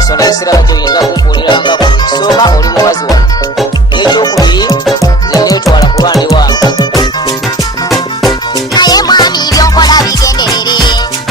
maaso naye siraba gyoyinza kumpuulirangako. Kisooka oli mukazi wange, n'ekyokubiri nze neetwala ku lwange wange. Naye mwami byonkola bigenderere,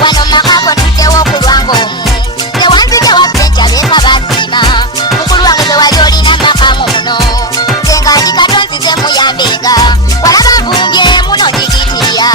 wano makako ntuddewo ku lwange omu. Tewanzija waffe njabeeka basiima, mukulu wange ze wali olina makamu muno. Nze nga ndi katonzize muyambenga, walaba nvumbye muno njigitirya.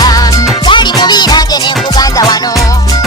Kyali mubi nange ne nkuganza wano,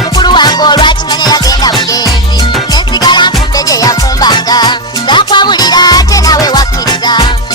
mukulu wange olwakino ne yagenda bugenzi. Nensigala nfumbe gye yafumbanga, zakwabulira ate nawe wakkiriza.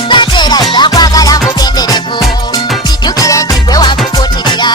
Sateera zakwagala mbugenderevu, kijjukire nti gwe wanfukuutirira.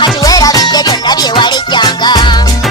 Kati weerabidde byonna byewalejjanga,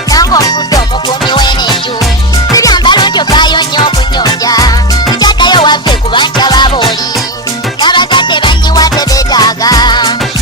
nange onfudde omukuumi w'enenju. Si byambalo nti ofaayo nnyo okunyonja, sikyaddayo waffe kuba nkyaba booli. N'abazadde banyiwa tebeetaaga,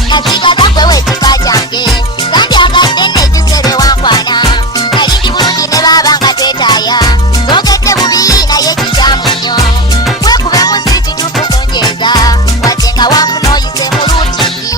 nasigaza gwe w'ekika kyange. Sandyagadde nejjusebe wankwana, nali ndi bulungi ne baaba nga twetaaya. Zoogedde bubi naye kikyamu nnyo, wekubemu si kituufu kunjeeza, wadde nga wanfuna oyise mu luutiki.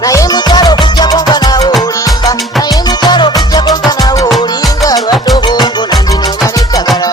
Naye mukyalo okujjako nga naawe olimba, naye mukyalo okujjako nga naawe olinga. Lwadde obwongo nandinoonya n'eddagala,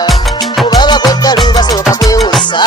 kuba abagweddalu basooka kwewussa,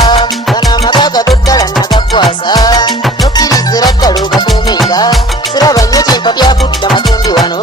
bano amagaaga goddala nagakwasa. Nokkirizira ddala ogakuuminga, siraba nnyo kimpa byakutta matumbi wano,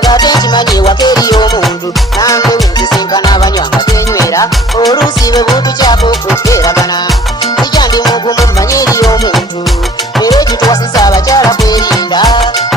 ng'ate nkimanyi ewaka eriyo omuntu. Nange wenzisinkana abanywa nga twenywera, oluusi bwe buntukyako okuteeragana. Ija ndi mugumu mmanyi eriyo omuntu, era ekituwasisa abakyala kwerinda.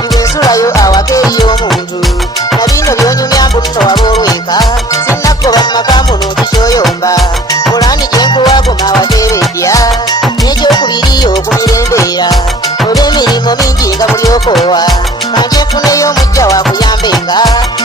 Iwe nsulayo awaka eriyo omuntu, na bino byonyumya mbu nno waba olweka. Sinnakugoba mu maka muno tikyoyomba, pulaani gye nkuwaagoma awateebeddya. N'ekyokubiri okumirembeera, olw'emirimu mingi nga muli okoowa. Kanje nfuneyo omujja wakuyambenga,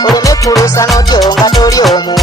oleme kuluusa n'otyo nga toli omu.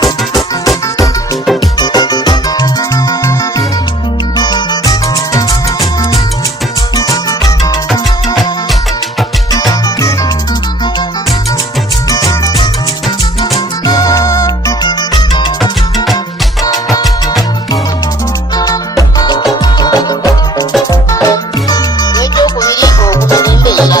N'ekyokubiri okumirembeera,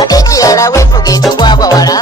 ate ekirala weefuge togwagwa wala.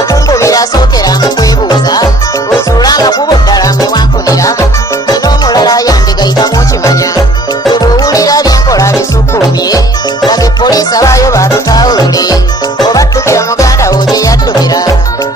Okumbubira sookera mu kwebuuza, ozuula amakubo ddala mwe wanfunira. Nina omulala yange gayitamu okimanya, bwe bw'owulira byenkola bisukkumye. Laga epoliisi abaayo batutawulire, oba ddukira muganda wo gye yaddukira.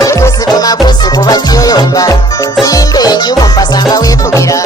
Yeekusibe mabuusi kuba kyoyomba, zimba enju mu mpasa nga weefugira.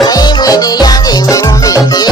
Naye mwene yange weewombeege,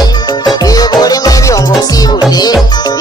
ebyo bw'olemu ebyongo osiibudde,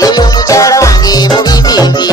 ebyo mukyala wange mubimbimbi.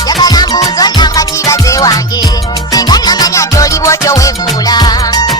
Njagala mbuuzo nanga kibaze wange, singa namanya nti oli bw'otyo weefuula.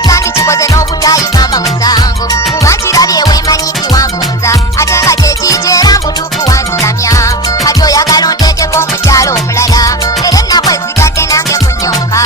Sandikikoze n'obutayimama musango, kuba nkirabye weemanyi nti wanfunza, ate nga kyekijja era mbutuufu wansitamya. Kati oyagala onteekeko omukyalo omulala, era ennaku ezigadde nange kunyonka.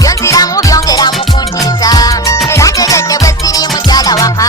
Byonziramu byongera mu kuntiisa, era ntegedde bwe siri mukyala waka.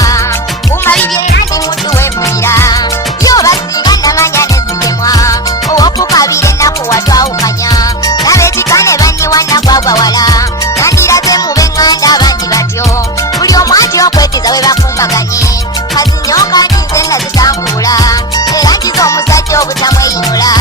Kumba bibye era ndi muntu weefunira, yoba singa namanya ne sitemwa. Ow'okukabira ennaku watwawukanya, n'ab'ekika ne banyiwa nagwagwa wala. Nandiraze mu b'eŋŋanda bangi batyo, buli omu atya okwekiza we bakumbaganye. Kazinyonka nti nze nazitankuula, era njiza omusajja obutamweyinula.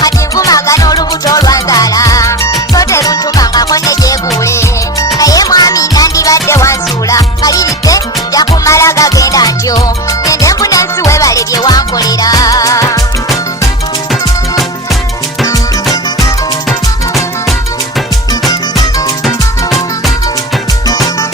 Kati nvumagana olubuto olwanzaala, so teruntumangako ne gyeguule. Naye mwami nandibadde wansuula, maliridde nja kumala gagenda ntyo. Ngende nfune ensi weebale bye wankolera.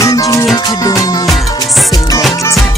Engineer Kadonya Selector.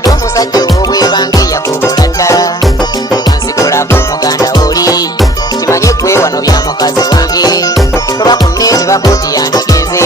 ate omusajja ow'ebwange yakubula ddala wansikulako muganda oli kimanye gwe wano bya mukazi wange toba munne tebakuti yandigeze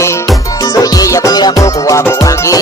so ye yakumirako okuwaabo wange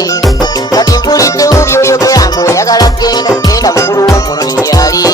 kati mpuliddewo byoyogera ng'oyagala genda mukulu w'omuno kyeyali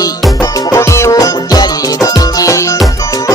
mukomyewo mudyalire kabingi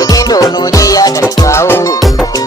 egenda onoonye yatalitwawo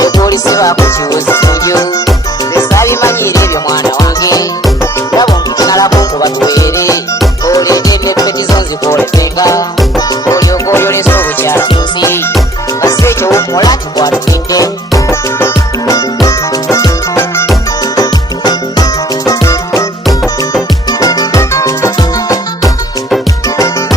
eyogolisibako kiwozi